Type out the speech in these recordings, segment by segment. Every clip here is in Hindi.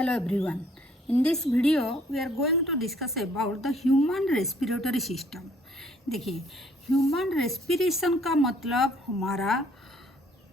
Hello everyone. In this video we are going to discuss about the human respiratory system. देखिए ह्यूमन रेस्पिरेशन का मतलब हमारा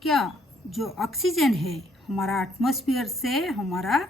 क्या जो ऑक्सीजन है हमारा एटमॉस्फेयर से हमारा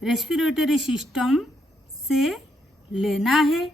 रेस्पिरेटरी सिस्टम से लेना है।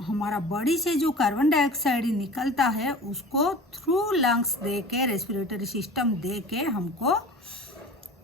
हमारा बॉडी से जो कार्बन डाइऑक्साइड निकलता है उसको थ्रू लंग्स दे के रेस्पिरेटरी सिस्टम दे के हमको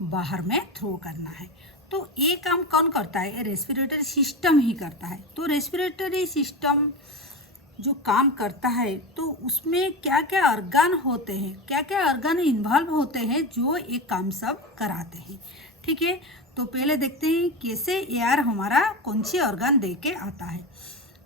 बाहर में थ्रो करना है। तो ये काम कौन करता है? रेस्पिरेटरी सिस्टम ही करता है। तो रेस्पिरेटरी सिस्टम जो काम करता है तो उसमें क्या क्या ऑर्गन होते हैं, क्या क्या ऑर्गन इन्वॉल्व होते हैं जो ये काम सब कराते हैं। ठीक है, तो पहले देखते हैं कैसे एयर हमारा कौन सी ऑर्गन दे के आता है।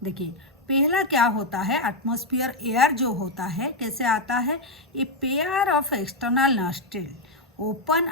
देखिए पहला क्या होता है, एटमॉस्फेयर एयर जो होता है कैसे आता है, a pair of external nostril open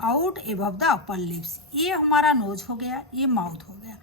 out above the upper lips. ये हमारा नोज हो गया, ये माउथ हो गया।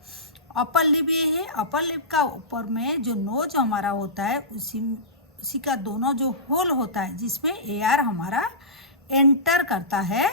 अपर लिप ये है, अपर लिप का ऊपर में जो नोज हमारा होता है उसी का दोनों जो होल होता है जिसमें एयर हमारा एंटर करता है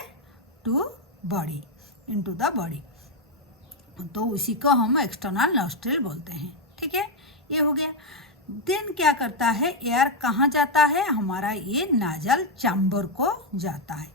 to body, into the body, तो उसी को हम एक्सटर्नल नॉस्ट्रिल बोलते हैं। ठीक है, ये हो गया। देन क्या करता है, एयर कहाँ जाता है, हमारा ये नाजल चैम्बर को जाता है।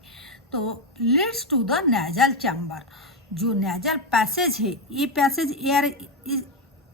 तो लीड्स टू द नाजल चैम्बर, जो नाजल पैसेज है, ये पैसेज एयर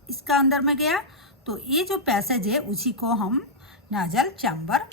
इसका अंदर में गया तो ये जो पैसेज है उसी को हम नाजल चैम्बर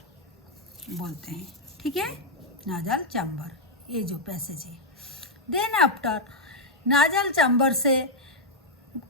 बोलते हैं। ठीक है, नाजल चैम्बर ये जो पैसेज है। देन आफ्टर नाजल चैम्बर से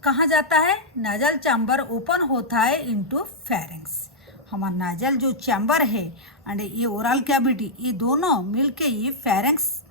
कहाँ जाता है, नाजल चैम्बर ओपन होता है इनटू फेरिंग्स। हमारा नाजल जो चैम्बर है एंड ये ओरल कैविटी, ये दोनों मिलके ये फेरिंग्स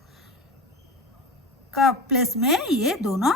का प्लेस में ये दोनों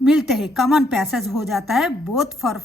मिलते हैं, कॉमन पैसेज हो जाता है both for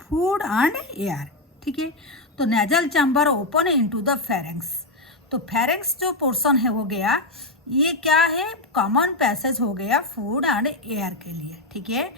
food and air. ठीक है, तो nasal chamber open into the pharynx. तो फेरिंग्स जो पोर्शन है हो गया, ये क्या है, कॉमन पैसेज हो गया फूड एंड एयर के लिए। ठीक है,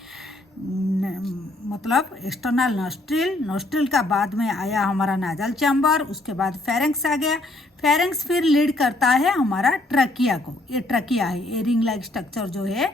मतलब एक्सटर्नल नॉस्ट्रिल, नॉस्ट्रिल का बाद में आया हमारा नाजल चैम्बर, उसके बाद फेरिंग्स आ गया। फेरिंग्स फिर लीड करता है हमारा ट्रकिया को, ये ट्रकिया है, ये रिंग लाइक स्ट्रक्चर जो है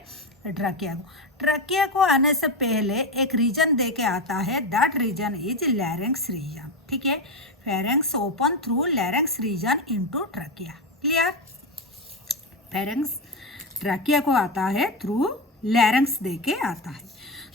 ट्रकिया को। ट्रकिया को आने से पहले एक रीजन दे के आता है, that region is larynx region. ठीक है, pharynx open through larynx region into trachea. Clear, pharynx trachea को आता है थ्रू लैरिंग्स दे के आता है।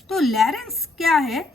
तो लैरिंग्स क्या है,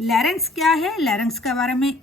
लैरिंग्स क्या है, लैरिंग्स के बारे में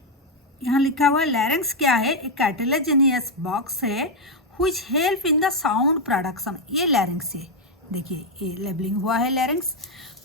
यहाँ लिखा हुआ है। लैरिंग्स क्या है, एक कार्टिलेजिनियस बॉक्स है which help in the sound production. ये लैरिंग्स है, देखिए ये लेबलिंग हुआ है लैरिंग्स।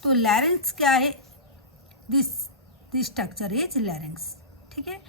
तो लैरिंग्स क्या है, दिस स्ट्रक्चर इज लैरिंग्स। ठीक है,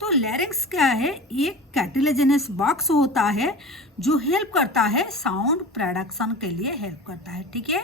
तो लैरिंग्स क्या है, एक कार्टिलेजिनस बॉक्स होता है जो हेल्प करता है साउंड प्रोडक्शन के लिए हेल्प करता है। ठीक है,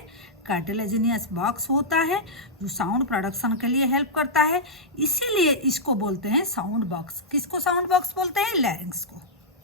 कार्टिलेजिनियस बॉक्स होता है जो साउंड प्रोडक्शन के लिए हेल्प करता है, इसीलिए इसको बोलते हैं साउंड बॉक्स। किसको साउंड बॉक्स बोलते हैं, लैरिंग्स को।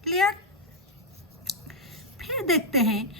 क्लियर, फिर देखते हैं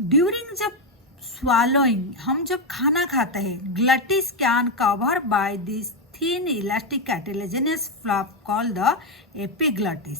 ड्यूरिंग जब स्वालोइंग, हम जब खाना खाते हैं, glottis can cover by this thin elastic cartilaginous flap called the epiglottis।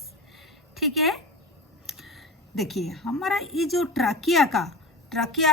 ठीक है, देखिए हमारा ये जो ट्रकिया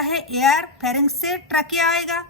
है, एयर फेरिंग्स से ट्रकिया आएगा,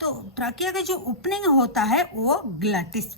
तो ट्रकिया का जो ओपनिंग होता है वो ग्लटिस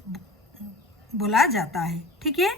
बोला जाता है। ठीक है,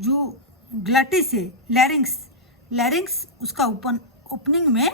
जो ग्लटिस है, लैरिंग्स उसका ओपनिंग में,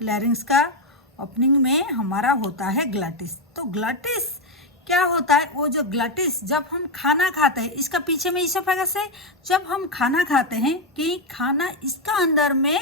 लैरिंग्स का ओपनिंग में हमारा होता है ग्लटिस। तो ग्लटिस क्या होता है, वो जो ग्लटिस जब हम खाना खाते हैं, इसका पीछे में इसोफेगस है, जब हम खाना खाते हैं कि खाना इसका अंदर में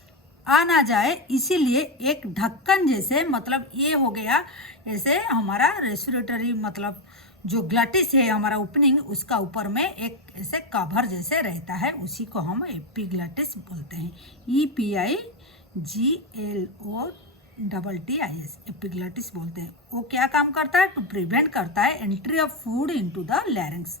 आ ना जाए, इसीलिए एक ढक्कन जैसे, मतलब ये हो गया ऐसे हमारा रेस्पिरेटरी, मतलब जो ग्लटिस है हमारा ओपनिंग, उसका ऊपर में एक ऐसे कवर जैसे रहता है, उसी को हम एपिग्लटिस बोलते हैं। EPIGLOTTIS एपिग्लटिस बोलते हैं। वो क्या काम करता है, टू प्रिवेंट करता है entry of food into the larynx.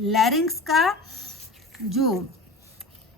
लैरिंग्स का जो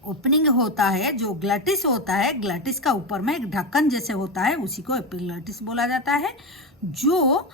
ओपनिंग होता है, जो ग्लटिस होता है, ग्लटिस का ऊपर में एक ढक्कन जैसे होता है, उसी को एपिग्लटिस बोला जाता है, जो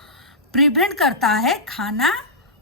प्रिवेंट करता है खाना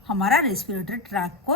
हमारा रेस्पिरेटरी ट्रैक्ट को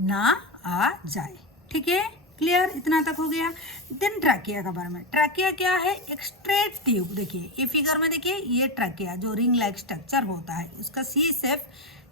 ना आ जाए। ठीक है, क्लियर, इतना तक हो गया। देन ट्रैकिया के बारे में। ट्रैकिया क्या है? एक स्ट्रेट ट्यूब। देखिए ये फिगर में देखिए, ये ट्रैकिया जो रिंग लाइक स्ट्रक्चर होता है, उसका सी शेप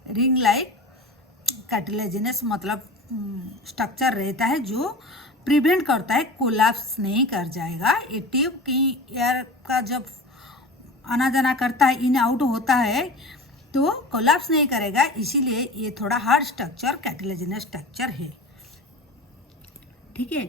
रिंग लाइक कार्टिलेजिनस मतलब स्ट्रक्चर रहता है, जो प्रिवेंट करता है, कोलैप्स नहीं कर जाएगा। ये ट्यूब कहीं एयर का जब आना जाना करता है, इन आउट होता है, तो कोलैप्स नहीं करेगा, इसीलिए ये थोड़ा हार्ड स्ट्रक्चर कार्टिलेजिनस स्ट्रक्चर है। ठीक है,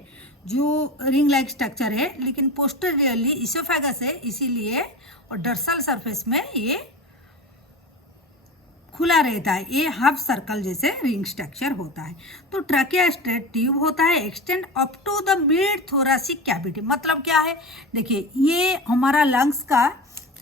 जो रिंग लाइक स्ट्रक्चर है, लेकिन पोस्टीरियरली इसोफेगस है, इसीलिए और डर्सल सरफेस में ये खुला रहता है। ये हाफ सर्कल जैसे रिंग स्ट्रक्चर होता है। तो ट्रैकिया स्ट्रेट ट्यूब होता है, extend up to the mid thoracic cavity. मतलब क्या है? देखिए ये हमारा लंग्स का,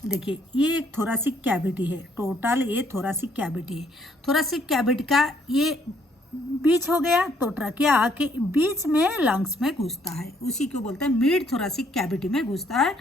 देखिए ये एक थोरासिक कैविटी है, टोटल ये थोरासिक कैविटी है। थोरासिक कैविटी का ये बीच हो गया, तो ट्रैकिया आके बीच में लंग्स में घुसता है, उसी को बोलते हैं मिड थोरासिक कैविटी में घुसता है।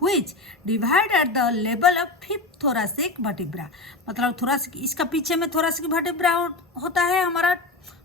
which divide at the level of fifth thoracic vertebra। मतलब थोरासिक, इसका पीछे में थोरासिक वर्टिब्रा होता है हमारा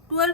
12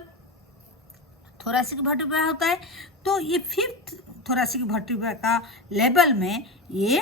थोरासिक वर्टिब्रा होता है। तो ये फिफ्थ थोरासिक वर्टिब्रा का लेवल में ये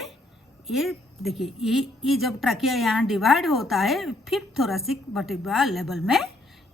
देखिए ये जब ट्रैकिया यहाँ डिवाइड होता है, फिफ्थ थोरासिक वर्टिब्रा लेवल में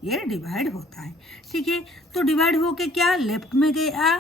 ये डिवाइड होता है। ठीक है, तो डिवाइड होके क्या लेफ्ट में गया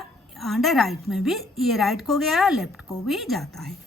एंड राइट में भी, ये राइट को गया लेफ्ट को भी जाता है,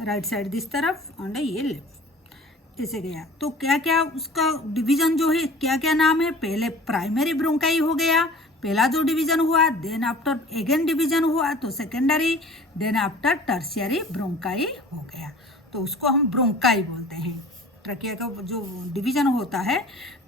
राइट साइड दिस तरफ एंड ये लेफ्ट ऐसे गया। तो क्या क्या उसका डिवीजन जो है, क्या क्या नाम है? पहले प्राइमरी ब्रोंकाई हो गया, पहला जो डिवीजन हुआ, देन आफ्टर अगेन डिवीजन हुआ तो secondary, then after tertiary bronchi हो गया, तो उसको हम ब्रोंकाई बोलते हैं। ट्रैकिया का जो डिवीजन होता है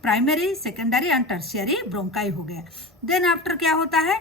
primary, secondary and tertiary bronchi हो गया। देन आफ्टर क्या होता है?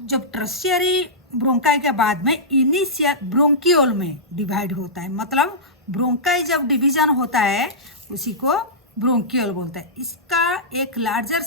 जब टर्शियरी ब्रोंकाई के बाद में इनिशियल ब्रोंकियोल में डिवाइड होता है। मतलब ब्रोंकाई जब डिवीजन होता है उसी को ब्रोंकियोल बोलते हैं। इसका एक लार्जर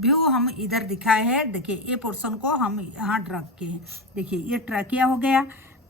व्यू हम इधर दिखाए हैं। देखिए ये पोर्शन को हम यहाँ रख के हैं। देखिए ये ट्रैकिया हो गया,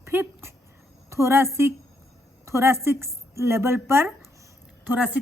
फिफ्थ थोरासिक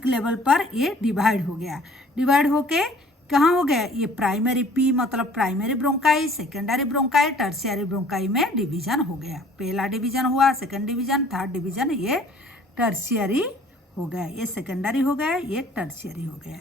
लेवल पर ये डिवाइड हो गया। डिवाइड होके कहाँ हो गया? ये प्राइमरी पी मतलब primary bronchi, secondary bronchi, tertiary bronchi में डिवीजन हो गया। पहला डिवीजन हुआ, सेकेंड डिवीजन, थर्ड डिवीजन, ये टर्शियरी हो गया, ये सेकेंडरी हो गया, ये टर्शियरी हो गया।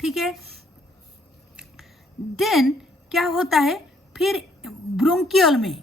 ठीक है, देन क्या होता है? फिर ब्रोंकियल में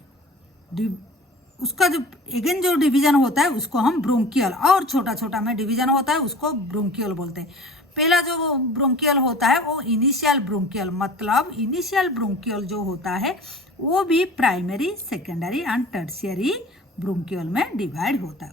उसका जो अगेन जो डिवीजन होता है उसको हम ब्रोंकियल, और छोटा छोटा में डिवीजन होता है उसको ब्रोंकियल बोलते हैं। पहला जो ब्रोंकियल होता है वो इनिशियल ब्रोंकियल, मतलब इनिशियल ब्रोंकियल जो होता है वो भी primary, secondary and tertiary bronchial में डिवाइड होता है।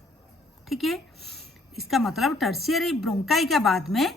ठीक है, इसका मतलब टर्शियरी ब्रोंकाई के बाद में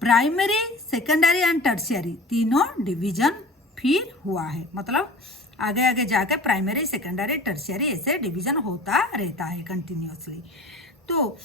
प्राइमरी, सेकेंडरी एंड टर्शियरी तीनों डिवीजन फिर हुआ है। मतलब आगे आगे जाके प्राइमरी, सेकेंडरी, टर्शियरी ऐसे डिवीजन होता रहता है कंटिन्यूसली। तो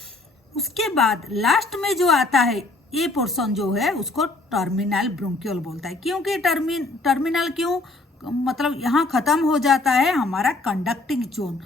उसके बाद लास्ट में जो आता है ये पोर्शन जो है उसको टर्मिनल ब्रोंकियल बोलता है। क्योंकि टर्मिनल क्यों? मतलब यहाँ ख़त्म हो जाता है हमारा कंडक्टिंग जोन।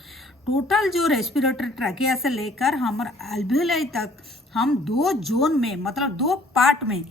टोटल जो रेस्पिरेटरी ट्रैकिया से लेकर हमारा एल्वियोलाई तक हम दो जोन में, मतलब दो पार्ट में,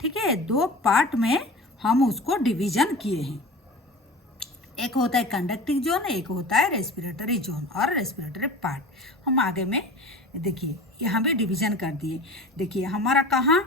ठीक है, दो पार्ट में हम उसको डिवीजन किए हैं। एक होता है कंडक्टिंग जोन, एक होता है रेस्पिरेटरी जोन और रेस्पिरेटरी पार्ट। हम आगे में देखिए यहाँ भी डिवीजन कर दिए। देखिए हमारा कहाँ,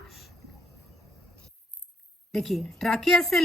देखिए ट्रैकिया से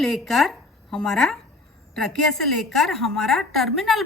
लेकर हमारा टर्मिनल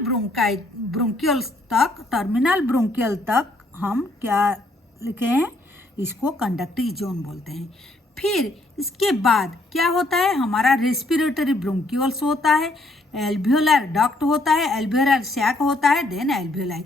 ब्रोंकियल तक हम क्या लिखे हैं? इसको कंडक्टिव जोन बोलते हैं। फिर इसके बाद क्या होता है? हमारा रेस्पिरेटरी ब्रोंकियल्स होता है, एल्वियोलर डक्ट होता है, एल्वियोलर सैक होता है, देन एल्वियोलाई।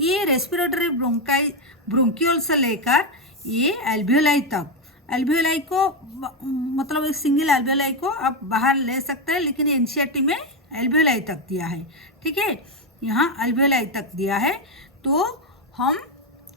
ये रेस्पिरेटरी ब्रोंकियल से लेकर ये एल्वियोलाई तक, एल्वियोलाई को मतलब एक सिंगल एल्वियोलाई को आप बाहर ले सकते हैं, लेकिन एनसीईआरटी में एल्वियोलाई तक दिया है। ठीक है, यहाँ एल्वियोलाई तक दिया है तो हम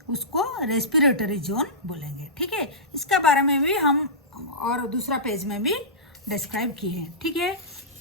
उसको रेस्पिरेटरी जोन बोलेंगे। ठीक है, इसका बारे में भी हम और दूसरा पेज में भी डिस्क्राइब किए हैं। ठीक है,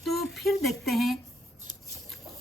तो फिर देखते हैं।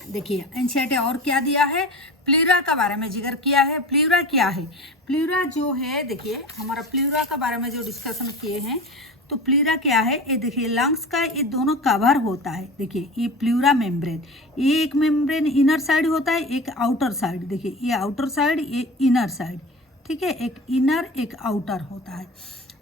देखिए एनसीईआरटी और क्या दिया है? प्लूरा का बारे में जिक्र किया है। प्लूरा क्या है? प्लूरा जो है, देखिए हमारा प्लूरा का बारे में जो डिस्कशन किए हैं, तो प्लूरा क्या है, ये देखिए लंग्स का ये दोनों कवर होता है। देखिए ये प्लूरा मेम्ब्रेन, ये एक मेम्ब्रेन इनर साइड होता है, एक आउटर साइड। देखिए ये आउटर साइड, ये इनर साइड, ठीक है, एक इनर एक आउटर होता है,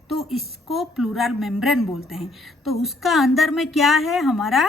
तो इसको प्लूरल मेम्ब्रेन बोलते हैं। तो उसका अंदर में क्या है, हमारा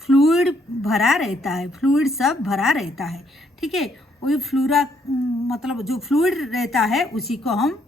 फ्लूइड भरा रहता है, फ्लूइड सब भरा रहता है, ठीक है। वही फ्लूरा मतलब जो फ्लूइड रहता है उसी को हम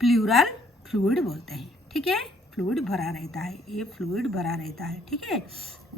प्लूरल फ्लूइड बोलते हैं, ठीक है। फ्लूइड भरा रहता है, ये फ्लूइड भरा रहता है, ठीक है।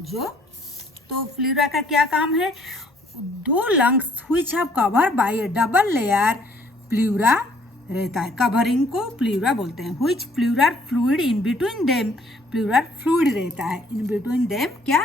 जो तो प्लूरा का क्या काम है, दो lungs which have cover by A double layer pleura रहता है, कवरिंग को प्लूरा बोलते हैं। Which pleural fluid in between them, pleural fluid रहता है, इन बिटवीन देम क्या,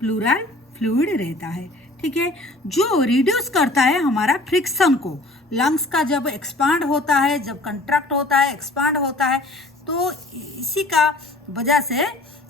प्लूरल फ्लूइड रहता है, ठीक है। जो रिड्यूस करता है हमारा फ्रिक्शन को, लंग्स का जब एक्सपांड होता है, जब कंट्रैक्ट होता है, एक्सपांड होता है, तो इसी का वजह से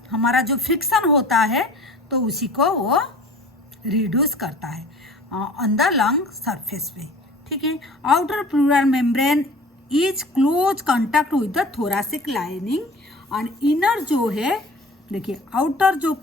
हमारा जो फ्रिक्शन होता है तो उसी को वो रिड्यूस करता है ऑन द लंग सरफेस पे, ठीक है। Outer pleural membrane is close contact with the thoracic lining, और इनर जो है, देखिए आउटर जो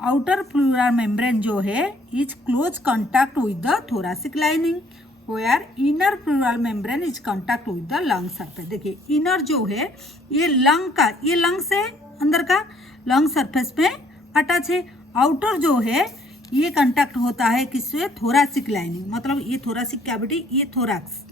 आउटर प्लूरल मेम्ब्रेन जो है is close contact with the thoracic lining, where inner pleural membrane is contact with the lung surface. देखिए इनर जो है ये लंग का, ये लंग से अंदर का लंग सरफेस में अटैच है। आउटर जो है ये कॉन्टैक्ट होता है किससे, थोरासिक लाइनिंग, मतलब ये थोरासिक कैविटी, ये थोरैक्स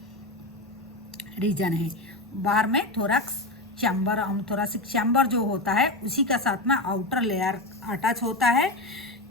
रीजन है, बाहर में थोरैक्स चैम्बर, हम थोरासिक चैम्बर जो होता है उसी का साथ में आउटर लेयर अटैच होता है,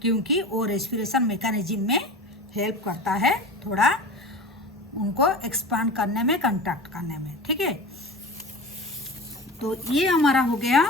क्योंकि वो रेस्पिरेशन मैकेनिज्म में हेल्प करता है, थोड़ा उनको एक्सपांड करने में, कंट्रैक्ट करने में, ठीक है। तो ये हमारा हो गया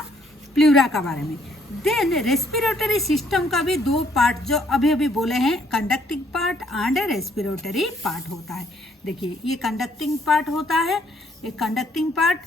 प्लूरा का बारे में। देन रेस्पिरेटरी सिस्टम का भी दो पार्ट जो अभी अभी बोले हैं, conducting part and respiratory part होता है। देखिए ये कंडक्टिंग पार्ट होता है, ये कंडक्टिंग पार्ट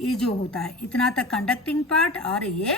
ये जो होता है इतना तक कंडक्टिंग पार्ट, और ये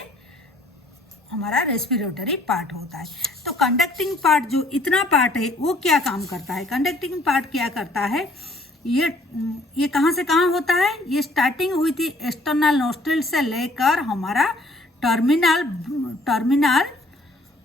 हमारा रेस्पिरेटरी पार्ट होता है। तो कंडक्टिंग पार्ट जो इतना पार्ट है वो क्या काम करता है, कंडक्टिंग पार्ट क्या करता है, ये कहाँ से कहाँ होता है, ये स्टार्टिंग हुई थी एक्सटर्नल नोस्ट्रिल से लेकर हमारा टर्मिनल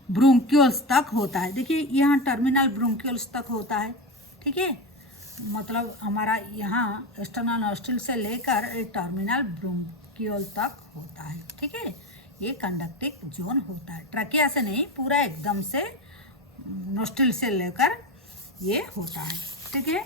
ब्रोंक्यूल्स तक होता है। देखिए यहाँ टर्मिनल ब्रोंक्यूल्स तक होता है, ठीक है, मतलब हमारा यहाँ एक्सटर्नल नोस्ट्रिल से लेकर टर्मिनल ब्रोंक्यूल तक होता है, ठीक है। ये कंडक्टिंग जोन होता है, ट्रकिया से नहीं, पूरा एकदम से नोस्ट्रिल से लेकर ये होता है, ठीक है।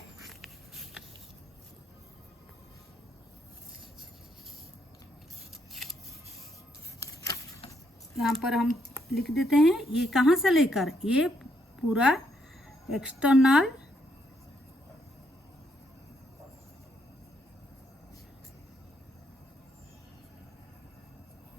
यहाँ पर हम लिख देते हैं, ये कहाँ से लेकर, ये पूरा एक्सटर्नल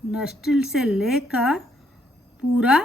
नोस्ट्रिल से लेकर पूरा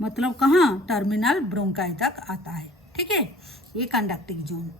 मतलब कहाँ, टर्मिनल ब्रोंकाई तक आता है, ठीक है। ये कंडक्टिंग जोन,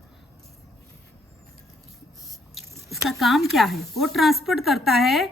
उसका काम क्या है, वो ट्रांसपोर्ट करता है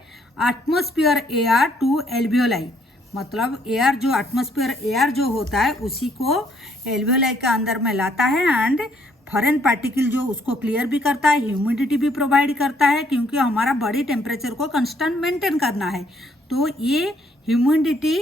एटमॉस्फेयर एयर टू एल्वियोलाई, मतलब एयर जो एटमॉस्फेयर एयर जो होता है उसी को एल्वियोलाई के अंदर में लाता है, एंड फॉरेन पार्टिकल जो उसको क्लियर भी करता है, ह्यूमिडिटी भी प्रोवाइड करता है, क्योंकि हमारा बॉडी टेम्परेचर को कांस्टेंट मेंटेन करना है, तो ये ह्यूमिडिटी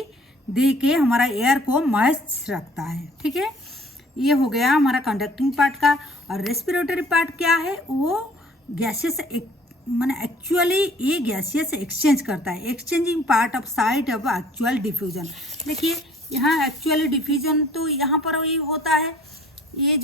दे के हमारा एयर को मॉइस्ट रखता है, ठीक है। ये हो गया हमारा कंडक्टिंग पार्ट का। और रेस्पिरेटरी पार्ट क्या है, वो गैसेस मैंने एक्चुअली ये गैसियस एक्सचेंज करता है, exchanging part of site of actual diffusion. देखिए यहाँ एक्चुअली डिफ्यूजन तो यहाँ पर ही होता है, ये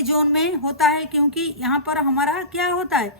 जोन में होता है, क्योंकि यहाँ पर हमारा क्या होता है,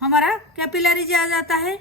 हमारा कैपिलरीज आ जाता है,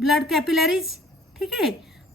ब्लड कैपिलरीज, ठीक है।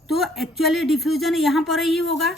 तो एक्चुअली डिफ्यूजन यहाँ पर ही होगा।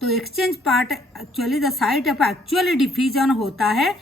तो exchange part actually the site of actually diffusion होता है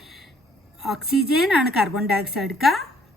ऑक्सीजन एंड कार्बन डाइऑक्साइड का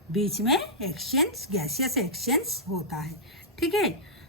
बीच में एक्सचेंज, गैसियस एक्सचेंज होता है, ठीक है,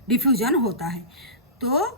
डिफ्यूजन होता है। तो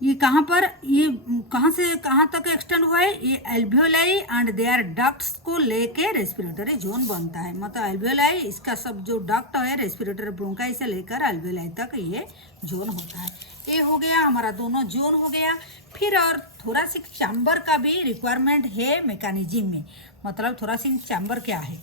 ये कहाँ पर, ये कहाँ से कहाँ तक एक्सटेंड हुआ है, ये एल्वियोलाई एंड देयर डक्ट्स को लेके रेस्पिरेटरी जोन बनता है, मतलब एल्वियोलाई इसका सब जो डक्ट है रेस्पिरेटरी ब्रोंकाई से लेकर एल्वियोलाई तक ये जोन होता है। ये हो गया हमारा दोनों जोन हो गया। फिर और थोरासिक चैम्बर का भी रिक्वायरमेंट है मैकेनिज्म में, मतलब थोरासिक चैम्बर क्या है,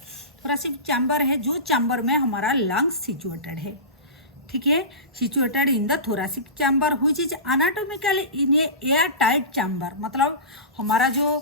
थोरासिक चैम्बर है जो चैम्बर में हमारा लंग्स सिचुएटेड है, ठीक है, situated in the thoracic chamber which is anatomically in A air tight chamber. मतलब हमारा जो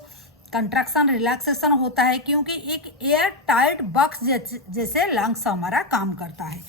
कंट्रैक्शन रिलैक्सेशन होता है क्योंकि एक एयर टाइट बॉक्स जैसे लंग्स हमारा काम करता है।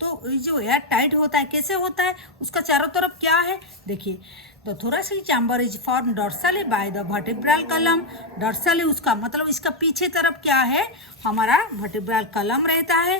तो ये जो एयर टाइट होता है कैसे होता है, उसका चारों तरफ क्या है देखिए। The thoracic chamber is form dorsally by the vertebral column. Dorsally उसका मतलब इसका पीछे तरफ क्या है, हमारा वर्टिब्रल कॉलम रहता है,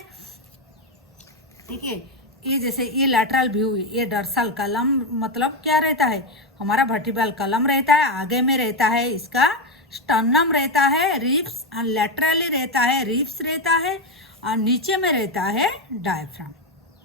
ठीक है। ये जैसे ये लैटरल व्यू, ये डॉर्सल कॉलम मतलब क्या रहता है, हमारा वर्टिब्रल कॉलम रहता है, आगे में रहता है इसका स्टर्नम रहता है, रिब्स लैटरली रहता है, रिब्स रहता है, और नीचे में रहता है डायफ्राम,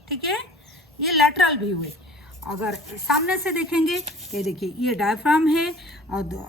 ठीक है। ये लैटरल व्यू है। अगर सामने से देखेंगे ये देखिए ये डायफ्राम है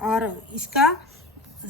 और इसका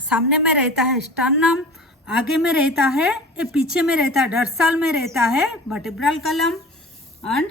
सामने में रहता है स्टर्नम, आगे में रहता है, ये पीछे में रहता है डॉर्सल में रहता है वर्टिब्रल कॉलम, एंड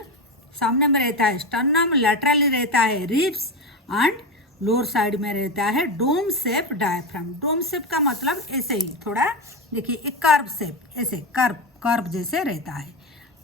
सामने में रहता है स्टर्नम, लैटरली रहता है रिब्स, एंड लोअर साइड में रहता है dome shape diaphragm. Dome shape का मतलब ऐसे ही थोड़ा देखिए एक कर्व शेप, ऐसे कर्व जैसे रहता है,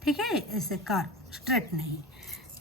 ठीक है, ऐसे कर्व, स्ट्रेट नहीं,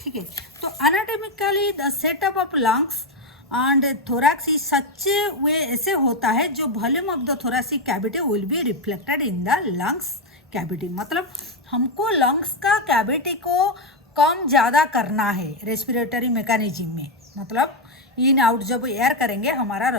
ठीक है। तो anatomically the setup of lungs and thorax is such way ऐसे होता है जो volume of the thoracic cavity will be reflected in the lungs cavity. मतलब हमको लंग्स का कैविटी को कम ज़्यादा करना है रेस्पिरेटरी मैकेनिज्म में। मतलब इन आउट जब एयर करेंगे हमारा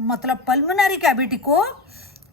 मतलब पल्मोनरी कैविटी को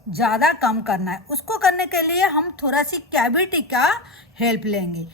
ज़्यादा कम करना है, उसको करने के लिए हम थोरासिक कैविटी का हेल्प लेंगे,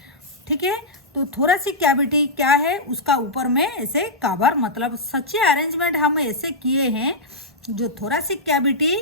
ठीक है। तो थोरासिक कैविटी क्या है, उसका ऊपर में ऐसे कवर मतलब सच्चे अरेंजमेंट हम ऐसे किए हैं जो थोरासिक कैविटी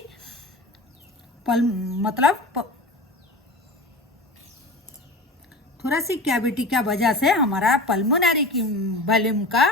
थोरासिक कैविटी का वजह से हमारा पल्मोनरी की वॉल्यूम का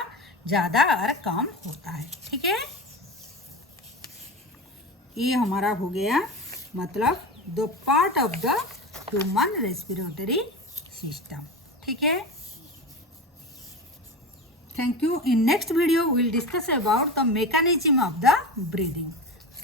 ज़्यादा और कम होता है, ठीक है। ये हमारा हो गया मतलब the part of the human respiratory system, ठीक है। Thank you. In next video will discuss about the mechanism of the breathing,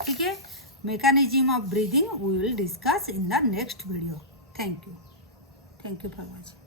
ठीक है। Mechanism of breathing we will discuss in the next video. Thank you for watching.